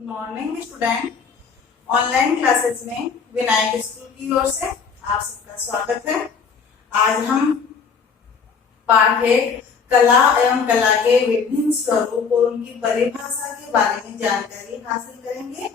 Good morning student. Online classes में Vinayak school की ओर से आप सबका स्वागत है। आज हम पाठ एक कला एवं कला के विभिन्न स्वरूप और उनकी परिभाषा के बारे में जानकारी हासिल करेंगे।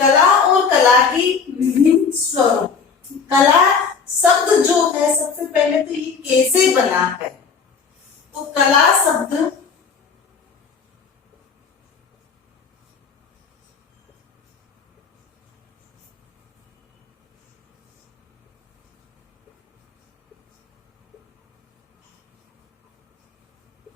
कला और कला की विभिन्न स्वरूप। कला शब्द जो है सबसे पहले तो ये कैसे बना है, तो कला शब्द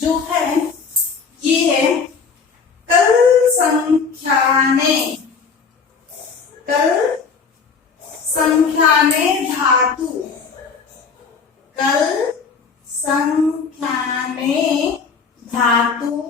जो है ये है कल संख्याने धातु, कल संख्याने धातु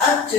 अच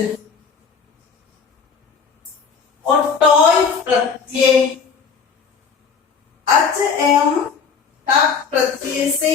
और टॉय प्रत्यय। अच एवं टाक प्रत्यय से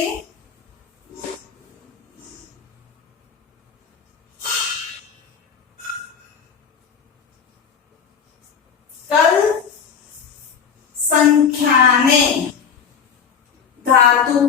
कल संख्याने धातु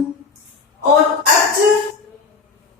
और अच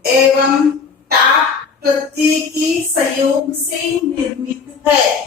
एवं टाक प्रत्यय के संयोग से निर्मित है।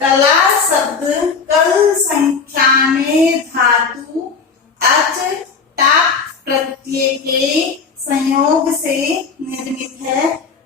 कला शब्द कल संख्याने धातु अच टाक प्रत्यय के संयोग से निर्मित है,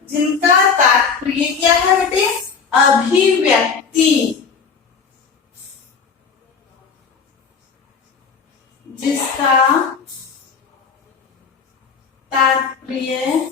जिनका तात्पर्य क्या है बेटे? अभिव्यक्ति, जिसका तात्पर्य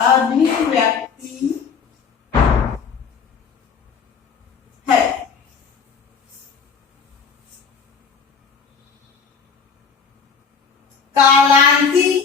अभिव्यक्ति है। कालांती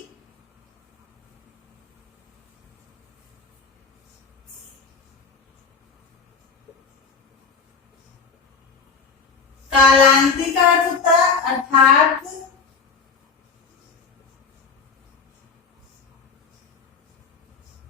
कालांती का अर्थ होता है अर्थात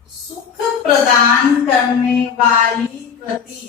सुख प्रदान करने वाली कृति।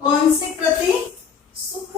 कौन सी कृति? सुख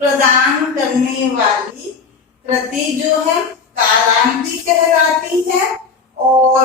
प्रदान करने वाली कृति जो है कालांती कहलाती है। और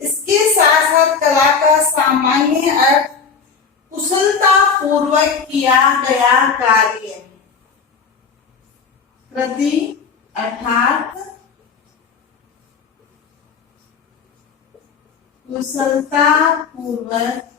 इसके साथ साथ कला का सामान्य अर्थ कुशलता पूर्वक किया गया कार्य। कृति अर्थात कुशलता पूर्वक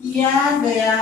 किया गया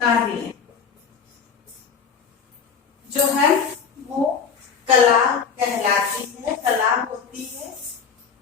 कार्य जो है वो कला कहलाती है, कला होती है।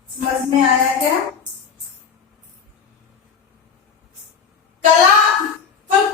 समझ में आया क्या? कला पर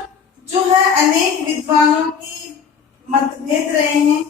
जो है अनेक विद्वानों की मतभेद रहे हैं।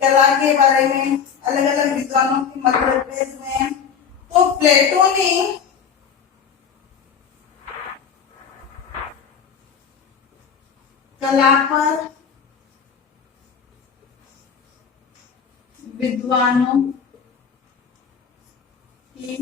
कला के बारे में अलग अलग विद्वानों की मतभेद हुए हैं। तो प्लेटो ने कला पर विद्वानों की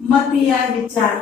मत या विचार।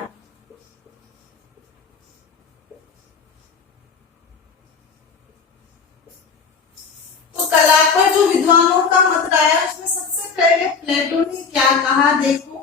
तो कला पर जो विद्वानों का मत आया उसमें सबसे पहले प्लेटो ने क्या कहा? देखो,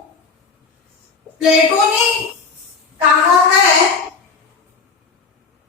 प्लेटो ने कहा है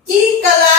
कि कला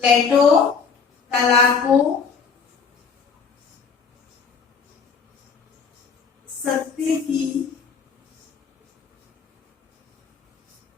प्लेटो कला को सत्य की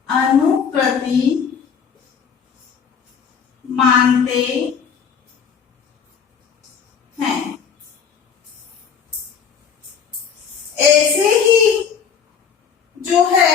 अनुकृति मानते हैं। ऐसे ही जो है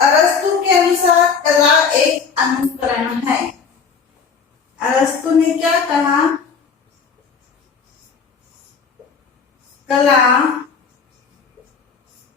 अरस्तु के अनुसार कला एक अनुकरण है। अरस्तु ने क्या कहा? कला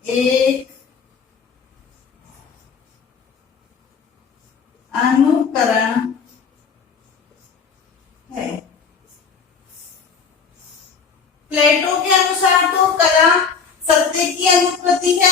एक अनुकरण है। प्लेटो के अनुसार तो कला सत्य की अनुकृति है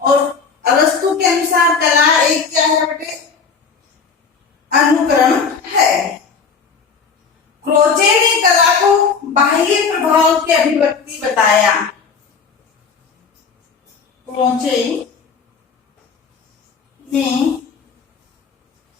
और अरस्तु के अनुसार कला एक क्या है बेटे? अनुकरण है। क्रोचे ने कला को बाह्य प्रभाव की अभिव्यक्ति बताया। क्रोचे ने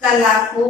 कला को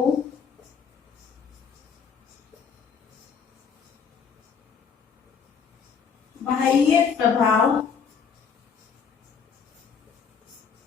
बाह्य प्रभाव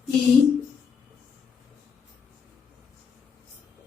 की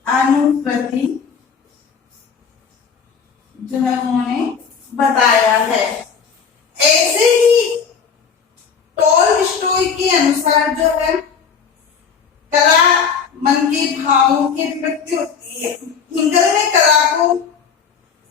अनुकृति जो है उन्होंने बताया है। ऐसे ही टॉलस्टॉय के अनुसार जो है कला मन के भावों की अभिव्यक्ति होती है। हिंगल ने कला को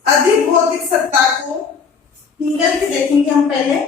अधिक भौतिक सत्ता को, हिंगल की देखेंगे हम पहले।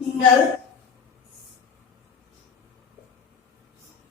हिंगल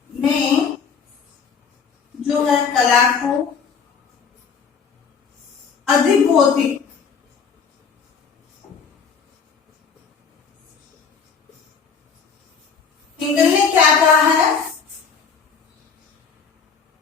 ने जो है कला को अधिक भौतिक हिंगल ने क्या कहा है?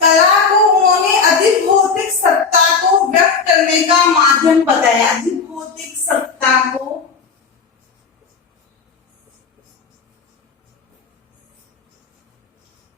कला को उन्होंने अधिक भौतिक सत्ता को व्यक्त करने का माध्यम बताया। अधिक भौतिक सत्ता को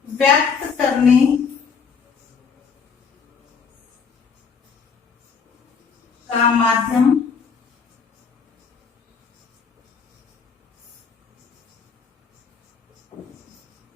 व्यक्त करने का माध्यम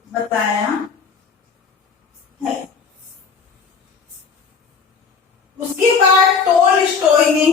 बताया है। उसके बाद टॉलस्टॉय ने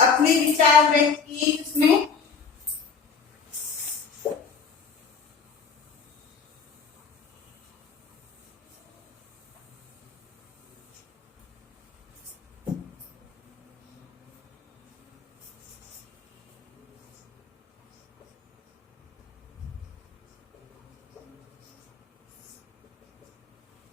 अपने विचार व्यक्त किए। उसमें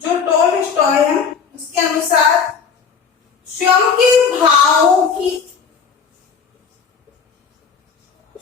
जो टॉलस्टॉय है उसके अनुसार स्वयं के भावों की,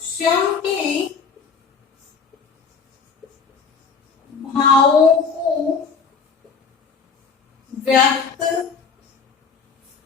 स्वयं के भावों को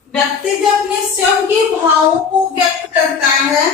व्यक्ति जब अपने स्वयं के भावों को व्यक्त करता है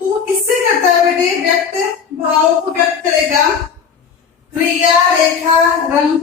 तो किससे करता है बेटे? व्यक्त भावों को व्यक्त करेगा क्रिया, रेखा, रंग,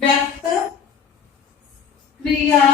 व्यक्त क्रिया,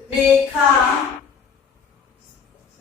रेखा,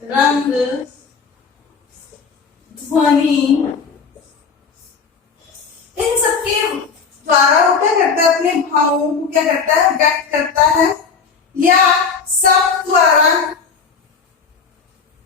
रंग, ध्वनि, इन सबके द्वारा वो क्या करता है? अपने भावों को क्या करता है? व्यक्त करता है। या शब्द द्वारा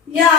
या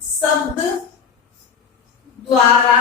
शब्द द्वारा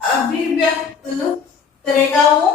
अभिव्यक्त करेगा। वो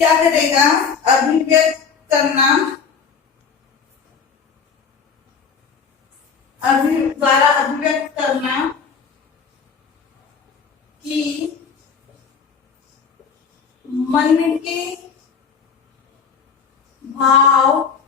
क्या करेगा? अभिव्यक्त करना, द्वारा अभिव्यक्त करना कि मन के भाव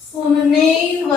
सुनने व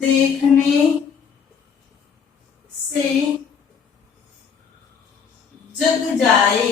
देखने से जग जाए।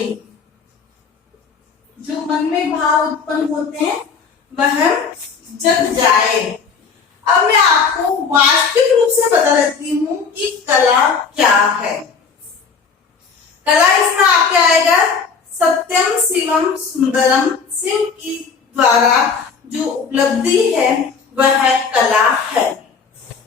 जो मन में भाव उत्पन्न होते हैं वह जग जाए। अब मैं आपको वास्तविक रूप से बता देती हूँ कि कला क्या है। कला इसमें आपके आएगा सत्यम शिवम सुंदरम। शिव की द्वारा जो उपलब्धि है वह कला है।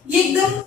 ये एकदम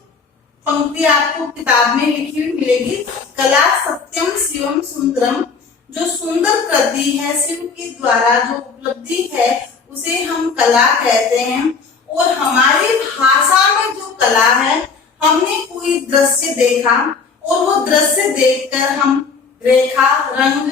पंक्ति आपको किताब में लिखी हुई मिलेगी। कला सत्यम शिवम सुंदरम, जो सुंदर कृति है शिव के द्वारा जो उपलब्धि है उसे हम कला कहते हैं। और हमारी भाषा में जो कला है, हमने कोई दृश्य देखा और वो दृश्य देखकर हम रेखा रंग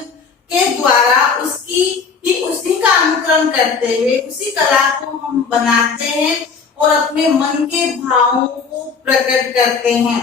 के द्वारा उसी का अनुकरण करते हुए उसी कला को हम बनाते हैं और अपने मन के भावों को प्रकट करते हैं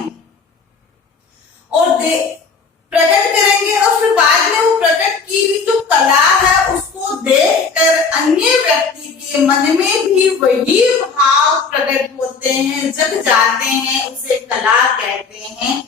और प्रकट करेंगे। और फिर बाद में वो प्रकट की हुई जो कला है उसको देखकर अन्य व्यक्ति के मन में भी वही भाव प्रकट होते हैं, जग जाते हैं, उसे कला कहते हैं।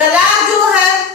कला जो है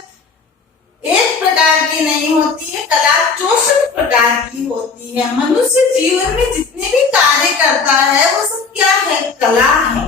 एक प्रकार की नहीं होती है, कला 64 प्रकार की होती है। मनुष्य जीवन में जितने भी कार्य करता है वो सब क्या है? कला है।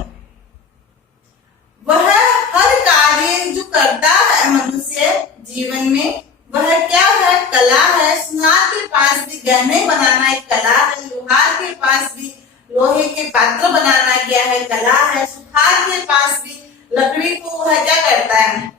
वह हर कार्य जो करता है मनुष्य जीवन में वह क्या है? कला है। सुनार के पास भी गहने बनाना एक कला है। लोहार के पास भी लोहे के पात्र बनाना क्या है? कला है। सुथार के पास भी लकड़ी को वह क्या करता है?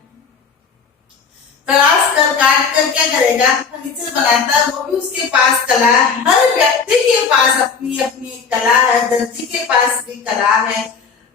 तराश कर काट कर क्या करेगा? फर्नीचर बनाता है, वो भी उसके पास कला है। हर व्यक्ति के पास अपनी अपनी कला है। दर्जी के पास भी कला है।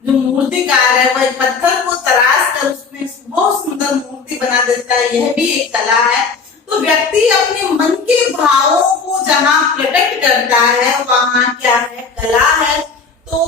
जो मूर्तिकार है वह पत्थर को तराश कर उसमें बहुत सुंदर मूर्ति बना देता है, यह भी एक कला है। तो व्यक्ति अपने मन के भावों को जहाँ प्रकट करता है वहां क्या है? कला है। तो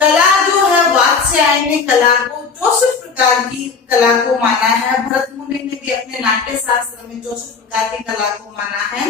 कला जो है वात्स्यायन ने कला को 64 प्रकार की कला को माना है। भरत मुनि ने भी अपने नाट्य शास्त्र में 64 प्रकार की कला को माना है।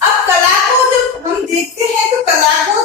अब कला को जब हम देखते हैं तो कला को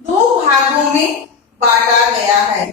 2 भागों में बांटा गया है।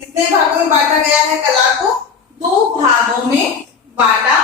कितने भागों में बांटा गया है? कला को 2 भागों में बांटा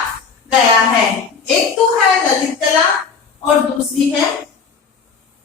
गया है। एक तो है ललित कला और दूसरी है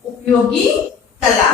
उपयोगी कला।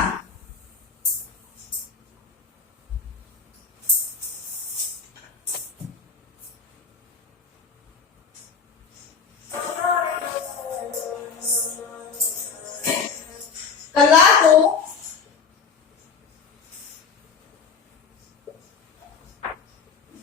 कला को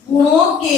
गुणों के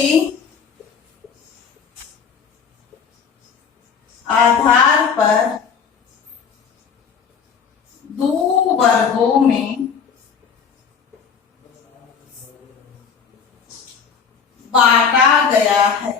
आधार पर 2 वर्गों में बांटा गया है।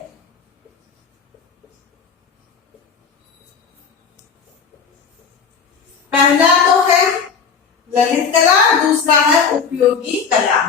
पहला तो है ललित कला, दूसरा है उपयोगी कला।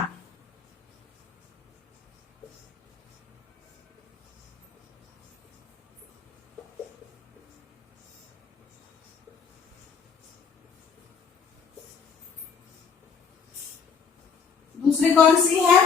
दूसरी कौन सी है?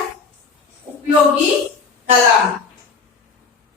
उपयोगी कला।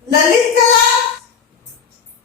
ललित कला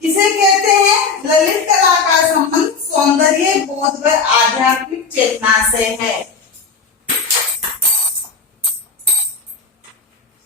किसे कहते हैं? ललित कला का संबंध सौंदर्य बोध व आध्यात्मिक चेतना से है।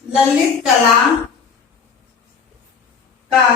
ललित कला का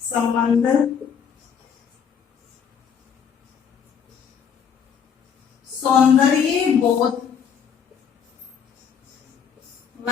संबंध सौंदर्य बोध व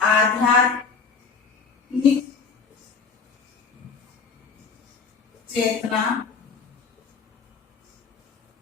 आध्यात्मिक चेतना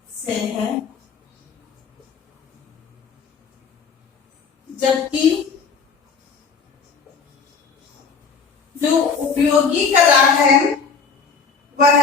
से है। जबकि जो उपयोगी कला है वह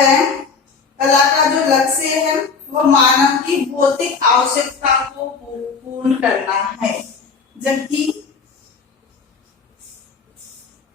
कला का जो लक्ष्य है वह मानव की भौतिक आवश्यकता को पूर्ण करना है। जबकि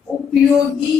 उपयोगी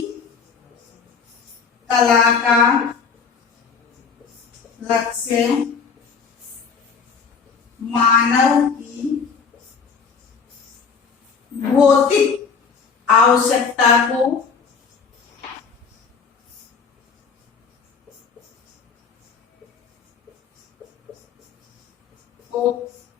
कला का लक्ष्य मानव की भौतिक आवश्यकता को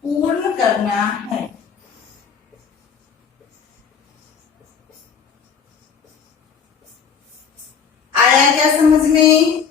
पूर्ण करना है। आया क्या समझ में?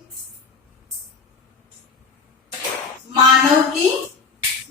मानव की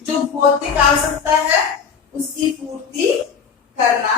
जो भौतिक आवश्यकता है उसकी पूर्ति करना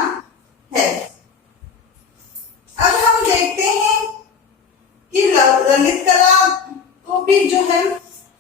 है। अब हम देखते हैं कि ललित कला को भी जो है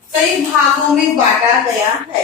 कई भागों में बांटा गया है।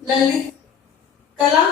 ललित कला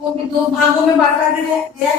को भी दो भागों में बांटा गया है,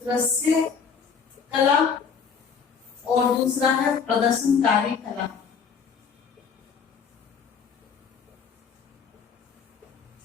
दृश्य कला और दूसरा है प्रदर्शनकारी कला।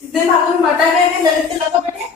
कितने भागों में बांटा गया है ललित कला को बेटे?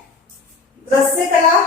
दृश्य कला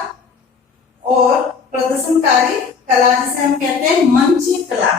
और प्रदर्शनकारी कला, जिसे हम कहते हैं मंचीय कला।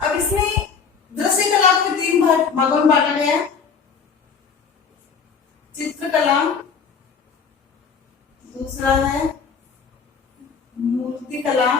अब इसमें दृश्य कला को तीन भागों में बांटा गया है, चित्रकला, दूसरा है मूर्ति कला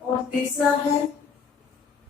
और तीसरा है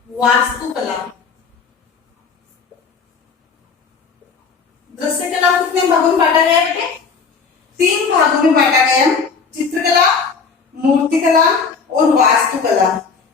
वास्तुकला। दृश्य कला को कितने भागों में बांटा गया है बेटे? तीन भागों में बांटा गया है, चित्रकला, मूर्तिकला और वास्तुकला।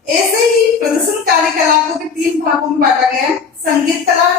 ऐसे ही प्रदर्शनकारी कला को भी तीन भागों में बांटा गया है, संगीत कला,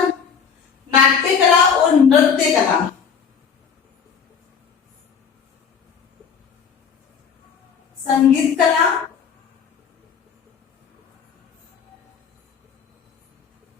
नाट्य कला और नृत्य कला। संगीत कला,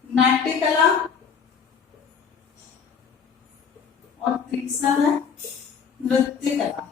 नाट्य कला और तीसरा है नृत्य कला।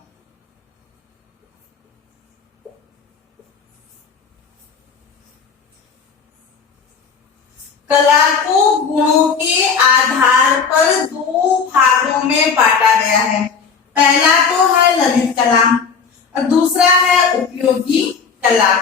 कला को गुणों के आधार पर दो भागों में बांटा गया है। पहला तो है ललित कला और दूसरा है उपयोगी कला।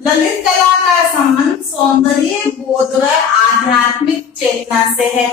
ललित कला का संबंध सौंदर्य बोध व आध्यात्मिक चेतना से है,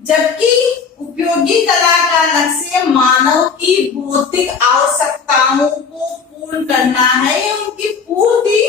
जबकि उपयोगी कला का लक्ष्य मानव की भौतिक आवश्यकताओं को पूर्ण करना है या उनकी पूर्ति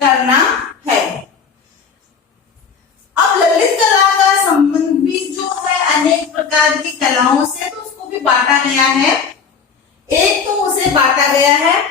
करना है। अब ललित कला का संबंध भी जो है अनेक प्रकार की कलाओं से, तो उसको भी बांटा गया है। एक तो उसे बांटा गया है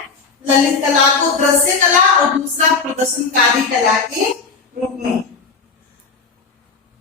ललित कला को दृश्य कला और दूसरा प्रदर्शनकारी कला के रूप में।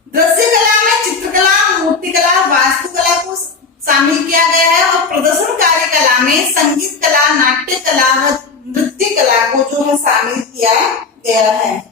दृश्य कला में चित्रकला, मूर्तिकला, वास्तुकला को शामिल किया गया है और प्रदर्शनकारी कला में संगीत कला, नाट्य कला व नृत्य कला को जो है शामिल किया गया है।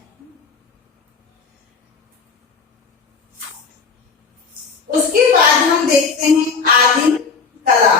उसके बाद हम देखते हैं आदिम कला।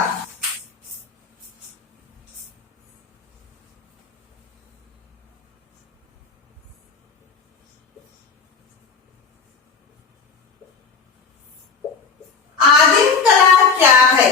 आदिम कला क्या है?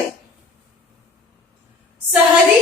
शहरी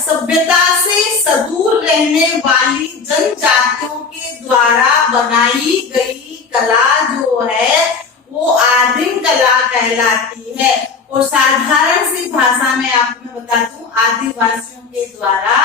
सभ्यता से सुदूर रहने वाली जनजातियों के द्वारा बनाई गई कला जो है वो आदिम कला कहलाती है। और साधारण सी भाषा में आपको मैं बता दूं, आदिवासियों के द्वारा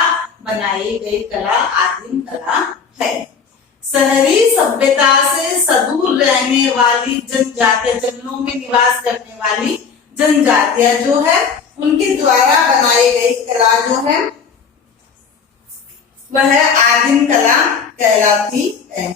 बनाई गई कला आदिम कला है। शहरी सभ्यता से सुदूर रहने वाली जनजातियां, जंगलों में निवास करने वाली जनजातियां जो है उनके द्वारा बनाई गई कला जो है वह आदिम कला कहलाती है।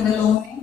जंगलों में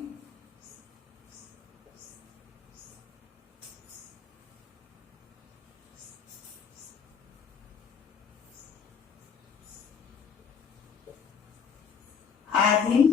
आदिम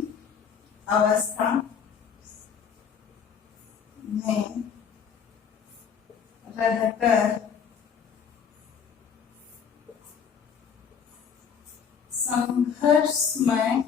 अवस्था में रहकर संघर्षमय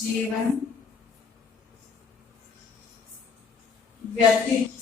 जीवन व्यतीत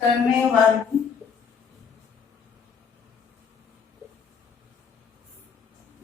करने वाली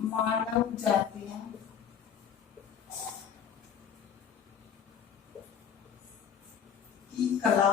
मानव जातियां की कला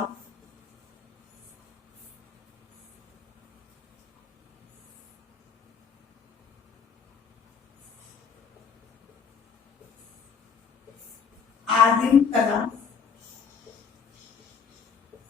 आदिम कला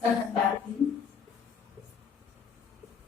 कहलाती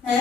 है।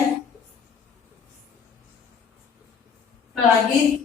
प्रागैतिहासिक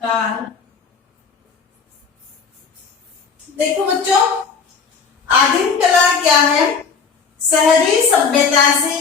काल। देखो बच्चों, आदिम कला क्या है? शहरी सभ्यता से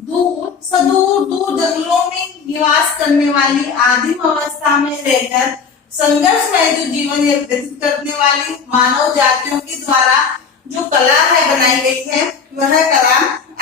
दूर सुदूर दूर जंगलों में निवास करने वाली आदिम अवस्था में रहकर संघर्षमय जो जीवन व्यतीत करने वाली मानव जातियों के द्वारा जो कला है बनाई गई है, वह कला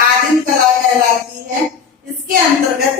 आदिम कला कहलाती है। इसके अंतर्गत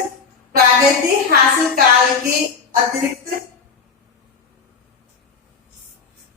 प्रागैतिहासिक काल के अतिरिक्त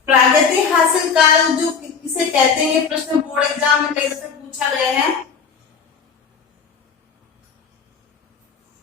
प्रागैतिहासिक काल जो किसे कहते हैं, प्रश्न बोर्ड एग्जाम में कई दफे पूछा गया है।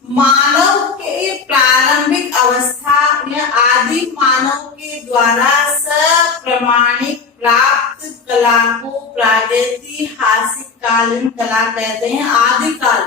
मानव के प्रारंभिक अवस्था या आदि मानव के द्वारा सप्रमाणिक प्राप्त कला को प्रागैतिहासिक कालीन कला कहते हैं। आदि काल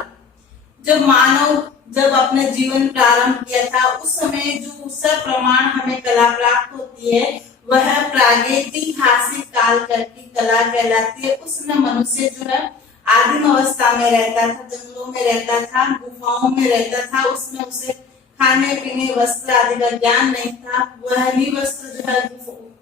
जब मानव जब अपने जीवन प्रारंभ किया था, उस समय जो सप्रमाण हमें कला प्राप्त होती है वह प्रागैतिहासिक काल की कला कहलाती है। उस समय मनुष्य जो है आदिम अवस्था में रहता था, जंगलों में रहता था, गुफाओं में रहता था। उसमें उसे खाने पीने वस्त्र आदि का ज्ञान नहीं था। वह निवस्त्र जो है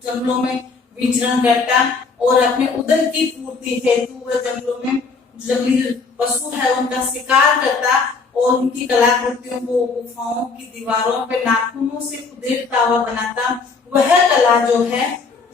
जंगलों में विचरण करता और अपने उदर की पूर्ति हेतु वह जंगलों में जंगली पशु है उनका शिकार करता और उनकी कलाकृतियों को गुफाओं की दीवारों पे नाखूनों से उदेड़ता हुआ बनाता। वह कला जो है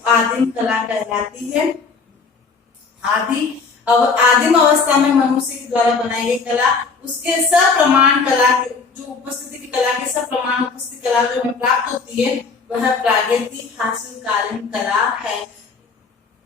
आदिम कला कहलाती है। आदिम अवस्था में मनुष्य के द्वारा बनाई गई कला, उसके सप्रमाण कला जो उपस्थिति की कला के सप्रमाण उपस्थिति कला जो हमें प्राप्त होती है वह प्रागैतिहासिक कालीन कला है।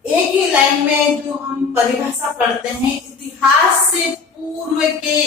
एक ही लाइन में जो हम परिभाषा पढ़ते हैं, इतिहास से पूर्व के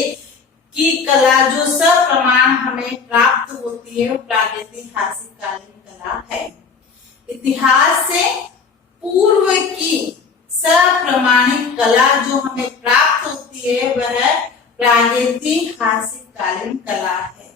की कला जो सप्रमाण हमें प्राप्त होती है वो प्रागैतिहासिक कालीन कला है। इतिहास से पूर्व की सप्रमाणिक कला जो हमें प्राप्त होती है वह प्रागैतिहासिक कालीन कला है।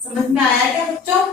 समझ में आया क्या बच्चों?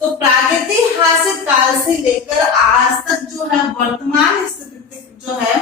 तो प्रागैतिहासिक काल से लेकर आज तक जो है वर्तमान स्थिति जो है,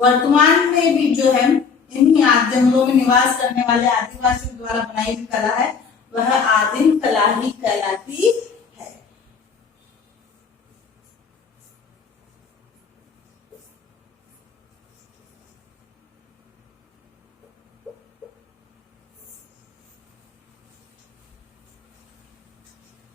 वर्तमान में भी जो है इन्हीं जंगलों में निवास करने वाले आदिवासियों द्वारा बनाई हुई कला है वह आदिम कला ही कहलाती है।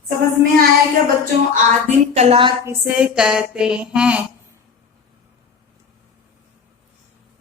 समझ में आया क्या बच्चों? आदिम कला किसे कहते हैं?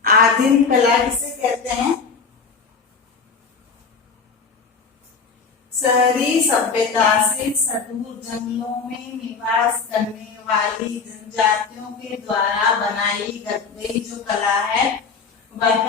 आदिम कला किसे कहते हैं? शहरी सभ्यता से सुदूर जंगलों में निवास करने वाली जनजातियों के द्वारा बनाई गई जो कला है वह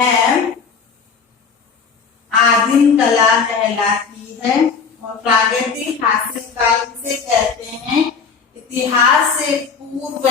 आदिम कला कहलाती है। और प्रागैतिहासिक काल किसे कहते हैं? इतिहास से पूर्व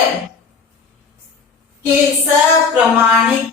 के सप्रमाणिक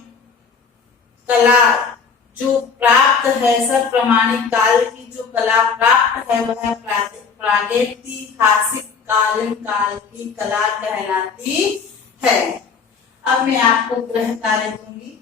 कला जो प्राप्त है, सप्रमाणिक काल की जो कला प्राप्त है वह प्रागैतिहासिक कालीन काल की कला कहलाती है। अब मैं आपको गृह कार्य दूंगी।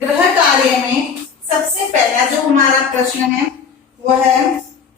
गृह कार्य में सबसे पहला जो हमारा प्रश्न है वह है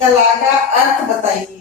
कला का अर्थ बताइए।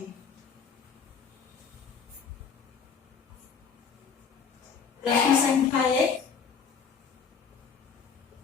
प्रश्न संख्या 1,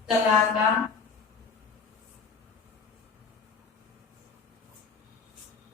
कला का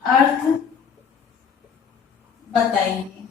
अर्थ बताइए।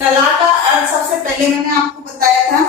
कला का अर्थ सबसे पहले मैंने आपको बताया था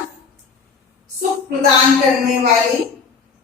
सुख प्रदान करने वाली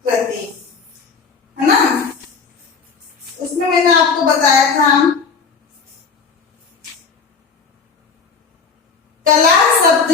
कृति, है ना। उसमें मैंने आपको बताया था कला शब्द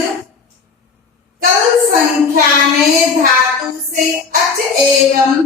कल संख्याने धातु से अच एवं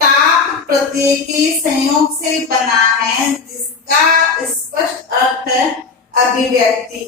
टाप प्रत्यय के संयोग से बना है, जिसका स्पष्ट अर्थ है अभिव्यक्ति।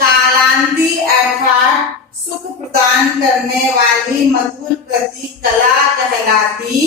कालांती अर्थात सुख प्रदान करने वाली मधुर कृति कला कहलाती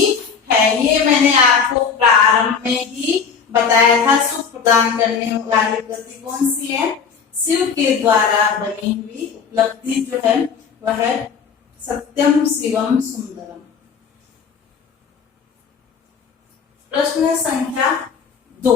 है। ये मैंने आपको प्रारंभ में ही बताया था। सुख प्रदान करने वाली कृति कौन सी है? शिव के द्वारा बनी हुई उपलब्धि जो है वह सत्यम शिवम सुंदरम। प्रश्न संख्या 2,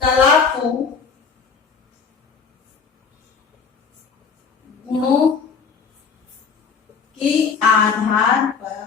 कला को गुणों के आधार पर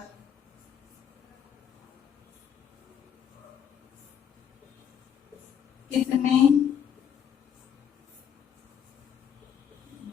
कितने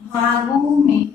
भागों में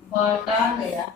बांटा गया है?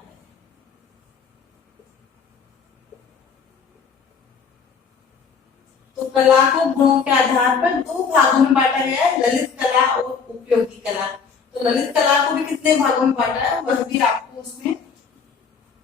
तो कला को गुणों के आधार पर 2 भागों में बांटा गया है, ललित कला और उपयोगी कला। तो ललित कला को भी कितने भागों में बांटा है वह भी आपको उसमें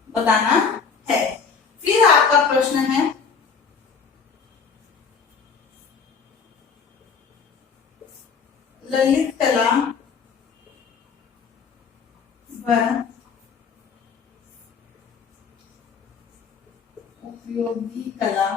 बताना है। फिर आपका प्रश्न है ललित कला व उपयोगी कला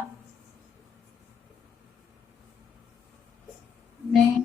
में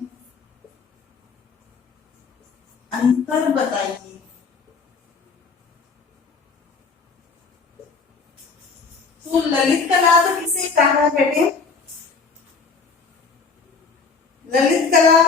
अंतर बताइए। तो ललित कला तो किसे कहा बेटे? ललित कला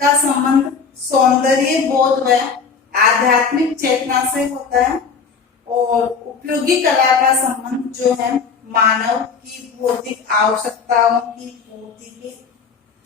का संबंध सौंदर्य बोध व आध्यात्मिक चेतना से होता है, और उपयोगी कला का संबंध जो है मानव की भौतिक आवश्यकताओं की पूर्ति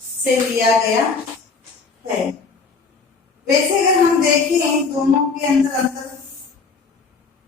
से लिया गया है। वैसे अगर हम देखें दोनों के अंदर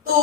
तो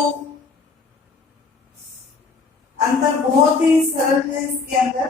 अंतर बहुत ही सरल है। इसके अंदर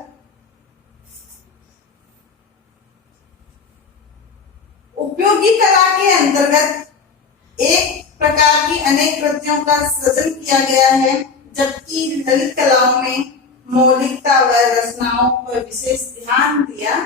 उपयोगी कला के अंतर्गत एक प्रकार की अनेक कृतियों का सृजन किया गया है, जबकि ललित कलाओं में मौलिकता व रचनाओं पर विशेष ध्यान दिया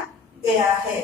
गया है।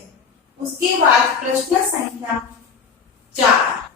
उसके बाद प्रश्न संख्या 4,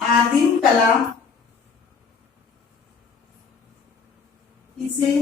आदिम कला किसे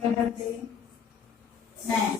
कहते हैं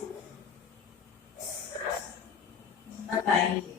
बताइए।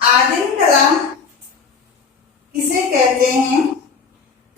आदिम कला किसे कहते हैं?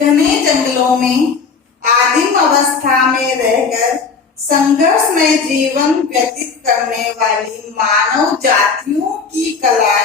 घने जंगलों में आदिम अवस्था में रहकर संघर्ष में जीवन व्यतीत करने वाली मानव जातियों की कला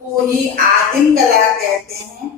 को ही आदिम कला कहते हैं।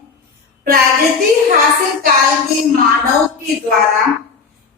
प्रागैतिहासिक काल के मानव के द्वारा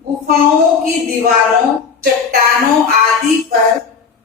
गुफाओं की दीवारों, चट्टानों आदि पर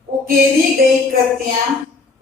उकेरी गई कृतियां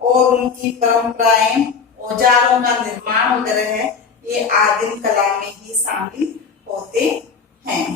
और उनकी परंपराएं, औजारों का निर्माण वगैरह है, ये आदिम कला में ही शामिल होते हैं।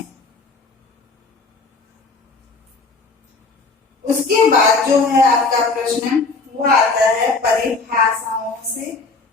उसके बाद जो है आपका प्रश्न वो आता है परिभाषाओं से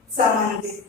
संबंधित,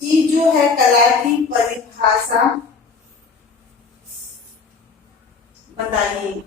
कि जो है कला की परिभाषा बताइए,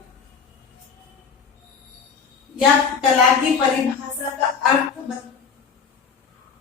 या कला की परिभाषा का अर्थ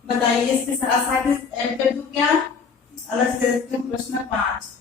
बताइए। इसके साथ साथ ऐड कर दूं क्या, अलग से प्रश्न 5।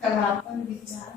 कला पर विचार,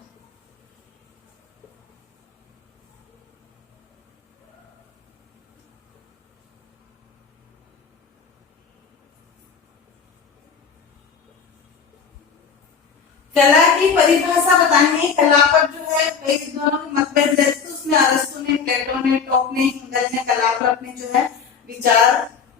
कला की परिभाषा बतानी है। कला पर जो है कई दोनों के मतभेद रहते, तो उसमें अरस्तु ने, प्लेटो ने, टॉप ने, हिंगल ने कला पर अपने जो है विचार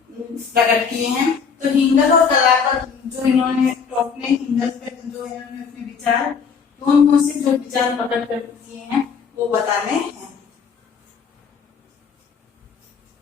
प्रकट किए हैं। तो हिंगल और कला पर जो इन्होंने, टॉप ने हिंगल पे जो इन्होंने अपने विचार, दोनों से जो विचार प्रकट कर किए हैं वो बताने हैं।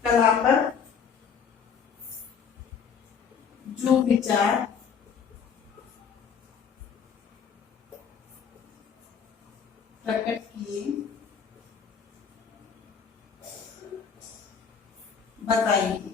कला पर जो विचार प्रकट किए बताइए।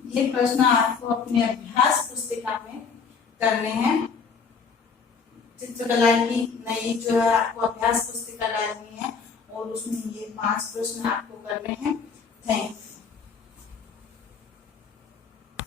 ये प्रश्न आपको अपने अभ्यास पुस्तिका में करने हैं। चित्रकला की नई जो है आपको अभ्यास पुस्तिका डालनी है और उसमें ये 5 प्रश्न आपको करने हैं।